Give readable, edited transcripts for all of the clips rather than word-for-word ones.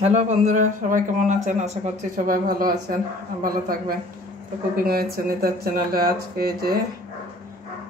Hello বন্ধুরা, সবাই কেমন আছেন? আশা করছি সবাই ভালো আছেন আর ভালো থাকবেন। তো কুকিং উইথ সুনিতার চ্যানেলে আজকে যে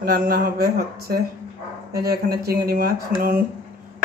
রান্না হচ্ছে এই যে এখানে চিংড়ি মাছ নুন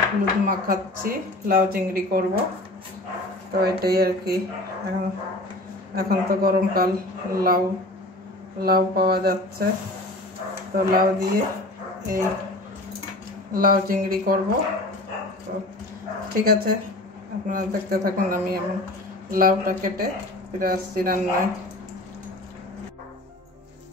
হলুদ মাখাচ্ছি, লাউ চিংড়ি করব। তো এটাই আর কি। এখন তো গরমকাল, লাউ লাউ পাওয়া যাচ্ছে, তো লাউ দিয়ে এই লাউ চিংড়ি করব। তো ঠিক আছে, আপনারা দেখতে থাকুন। আমি এখন লাউটা কেটে ফিরে আসছি রান্নায়।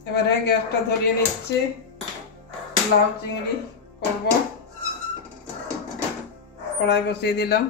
এবারে গ্যাসটা ধরিয়ে নিচ্ছি, লাউ চিংড়ি করব। কড়াই বসিয়ে দিলাম,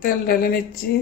তেল ঢেলে নিচ্ছি।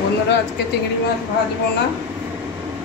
বন্ধুরা, আজকে চিংড়ি মাছ ভাজবো না,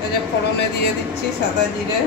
এই যে ফোড়নে দিয়ে দিচ্ছি সাদা জিরে,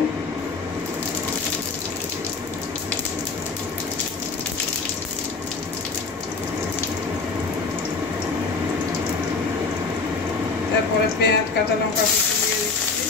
তারপরে পেঁয়াজ কাঁচা লঙ্কা কুচি দিয়ে দিচ্ছি।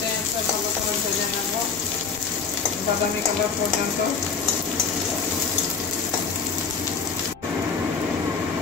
পেঁয়াজটা ভালো করে ভেজে নেব বাদামি কালার পর্যন্ত।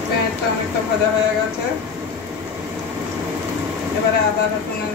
পেঁয়াজটা অনেকটা ভাজা হয়ে গেছে। এবারে আদা রসুনের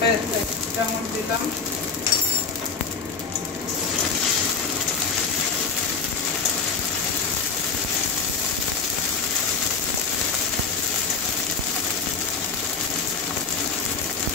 পেস্ট এক চামচ দিলাম,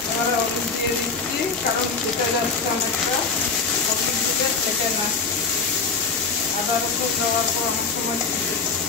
এবারে হলুদ দিয়ে দিচ্ছি, কারণ ফুটে যাচ্ছে অনেকটা, হলুদ দিলে থেকে না। আদা রসুন দেওয়ার পর অনেক সময়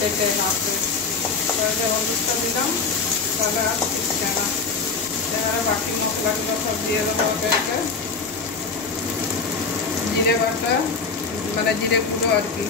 থেকে আসে, তাহলে হলুদটা দিলাম, তাহলে আর ফুটছে না। এবারে বাকি মশলাগুলো সব দিয়ে দেবো ওকে একে। জিরে বাটা, মানে জিরে গুঁড়ো আর কি,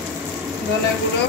ধনে গুঁড়ো,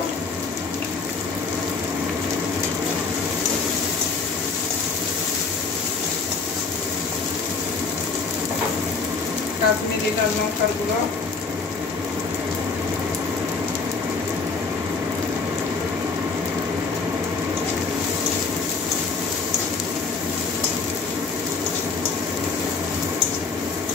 কাশ্মীরি লাল লঙ্কার গুঁড়ো,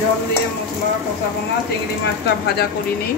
জল দিয়ে মশলা কষাবো না, চিংড়ি মাছটা ভাজা করিনি,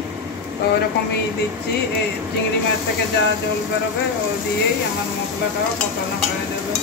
তো ওরকমই দিচ্ছি। এই চিংড়ি মাছ থেকে যা জল বেরোবে ও দিয়েই আমার মশলাটাও কষানো হয়ে যাবে।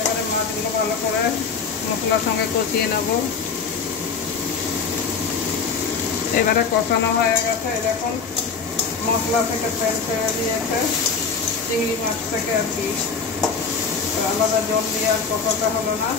এবারে মাছগুলো ভালো করে মশলার সঙ্গে কষিয়ে নেব। এবারে কষানো হয়ে গেছে, দেখুন মশলা থেকে তেল ছেড়ে দিয়েছে চিংড়ি মাছ থেকে আর কি। আলাদা জল দিয়ে আর কষাতে হলো না,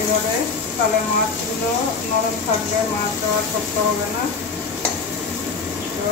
এভাবে তাহলে মাছগুলো নরম থাকবে, মাছটা আর শক্ত হবে না। তো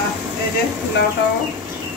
আর এই যে লাউটাও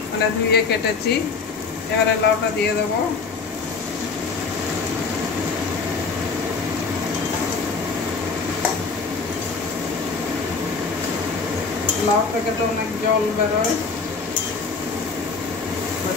মানে ধুয়ে কেটেছি, এবারে লাউটা দিয়ে দেবো। লাউ থেকে তো অনেক জল বেরোয়,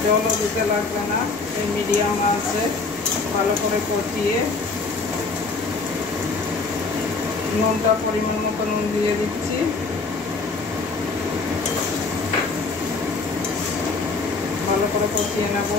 জলও দিতে লাগবে না। এই মিডিয়াম আছে ভালো করে কষিয়ে নুনটা পরিমাণ মতো নুন দিয়ে দিচ্ছি। ভালো করে কষিয়ে নেব।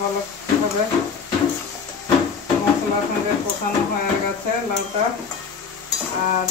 ভালোভাবে মশলার সঙ্গে কষানো হয়ে গেছে লাউটা, আর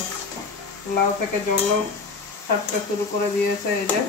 লাউ থেকে জলও ছাড়তে শুরু করে দিয়েছে। এই যে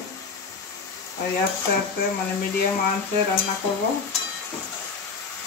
ওই আস্তে আস্তে মানে মিডিয়াম আঁচে রান্না করব,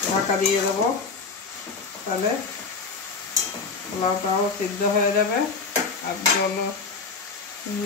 ঢাকা দিয়ে দেবো, তাহলে লাউটাও সিদ্ধ হয়ে যাবে আর জলও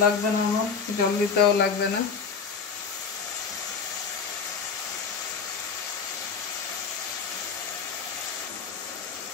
লাগবে না, আমার জল দিতেও লাগবে না।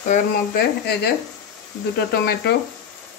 তো এর মধ্যে এই যে দুটো টমেটো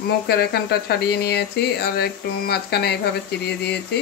মুখের এখানটা ছাড়িয়ে নিয়েছি আর একটু মাঝখানে এইভাবে চিরিয়ে দিয়েছি।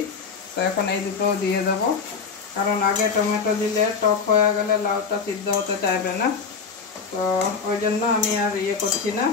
তো এখন এই দুটো দিয়ে দেবো, কারণ আগে টমেটো দিলে টক হয়ে গেলে লাউটা সিদ্ধ হতে চাইবে না। তো ওই জন্য আমি আর করছি না,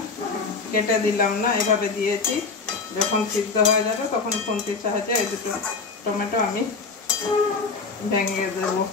কেটে দিলাম না, এভাবে দিয়েছি। যখন সিদ্ধ হয়ে যাবে তখন খুন্তির সাহায্যে এই দুটো টমেটো আমি ভেঙে দেবো।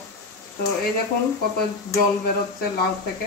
তো এই দেখুন কত জল বেরোচ্ছে লাউ থেকে।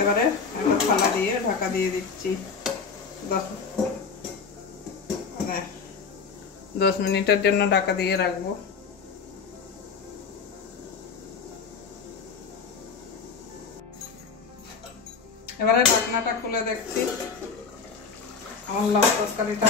এবারে একটা থালা দিয়ে ঢাকা দিয়ে দিচ্ছি, 10 মিনিটের জন্য ঢাকা দিয়ে রাখবো। এবারে ঢাকনাটা খুলে দেখছি আমার লাউ তরকারিটা।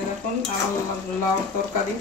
এরকম আমার লাউ তরকারি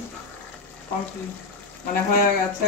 কমপ্লিট মানে হয়ে গেছে।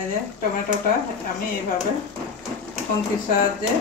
এই যে টমেটোটা আমি এইভাবে খুন্তির সাহায্যে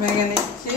ভেঙে নিচ্ছি।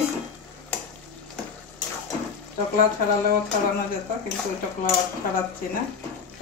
চকলা ছাড়ালেও ছাড়ানো যেত, কিন্তু চকলা ছাড়াচ্ছি না।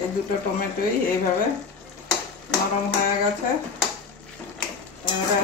এই দুটো টমেটোই এইভাবে নরম হয়ে গেছে। এবারে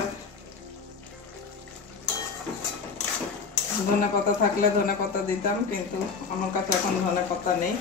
ধনে পাতা থাকলে ধনে পাতা দিতাম, কিন্তু আমার কাছে এখন ধনে পাতা নেই।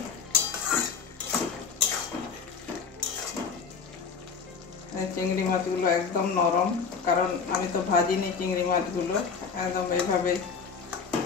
চিংড়ি মাছগুলো একদম নরম, কারণ আমি তো ভাজিনি চিংড়ি মাছগুলো, একদম এইভাবে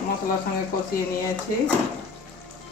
মশলার সঙ্গে কষিয়ে নিয়েছি।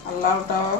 আর লাউটাও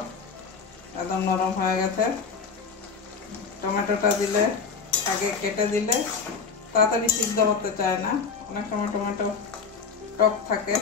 একদম নরম হয়ে গেছে। টমেটোটা দিলে আগে কেটে দিলে তাড়াতাড়ি সিদ্ধ হতে চায় না, অনেক সময় টমেটো টক থাকে,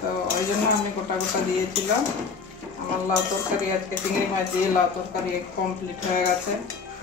তো ওই জন্য আমি গোটা গোটা দিয়েছিলাম। আমার লাউ তরকারি আজকে চিংড়ি মাছ দিয়ে লাউ তরকারি কমপ্লিট হয়ে গেছে।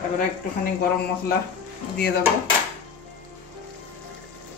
এবারে একটুখানি গরম মশলা দিয়ে দেবো।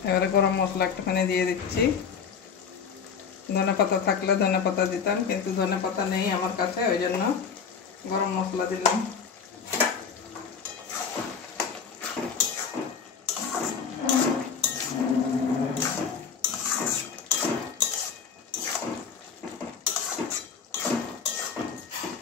এবারে গরম মশলা একটুখানি দিয়ে দিচ্ছি। ধনে পাতা থাকলে ধনে পাতা দিতাম, কিন্তু ধনে পাতা নেই আমার কাছে, ওই জন্য গরম মশলা দিলাম।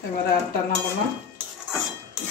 এবারে আটটা নামানো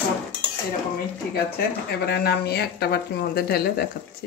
সব এরকমই ঠিক আছে। এবারে নামিয়ে একটা বাটির মধ্যে ঢেলে দেখাচ্ছি।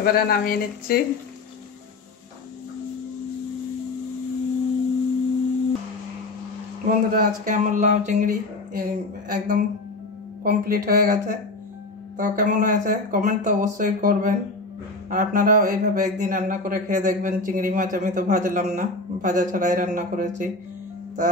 এবারে নামিয়ে নিচ্ছি। বন্ধুরা, আজকে আমার লাউ চিংড়ি একদম কমপ্লিট হয়ে গেছে। তো কেমন হয়েছে কমেন্ট তো অবশ্যই করবেন। আর আপনারাও এইভাবে একদিন রান্না করে খেয়ে দেখবেন। চিংড়ি মাছ আমি তো ভাজলাম না, ভাজা ছাড়াই রান্না করেছি। তা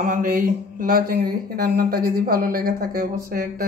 আমার এই লাউ চিংড়ি রান্নাটা যদি ভালো লেগে থাকে, অবশ্যই একটা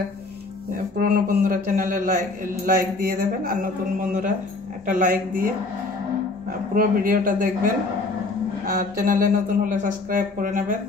পুরনো বন্ধুরা চ্যানেলে লাইক দিয়ে দেবেন, আর নতুন বন্ধুরা একটা লাইক দিয়ে পুরো ভিডিওটা দেখবেন। আর চ্যানেলে নতুন হলে সাবস্ক্রাইব করে নেবেন।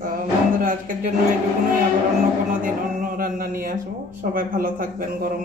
তো বন্ধুরা, আজকের জন্য এইটুকুই। আবার অন্য কোনো দিন অন্য রান্না নিয়ে আসবো। সবাই ভালো থাকবেন। গরম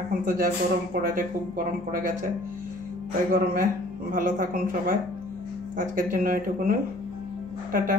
এখন তো যা গরম পড়েছে, খুব গরম পড়ে গেছে, তাই গরমে ভালো থাকুন সবাই। আজকের জন্য এইটুকুই। টাটা।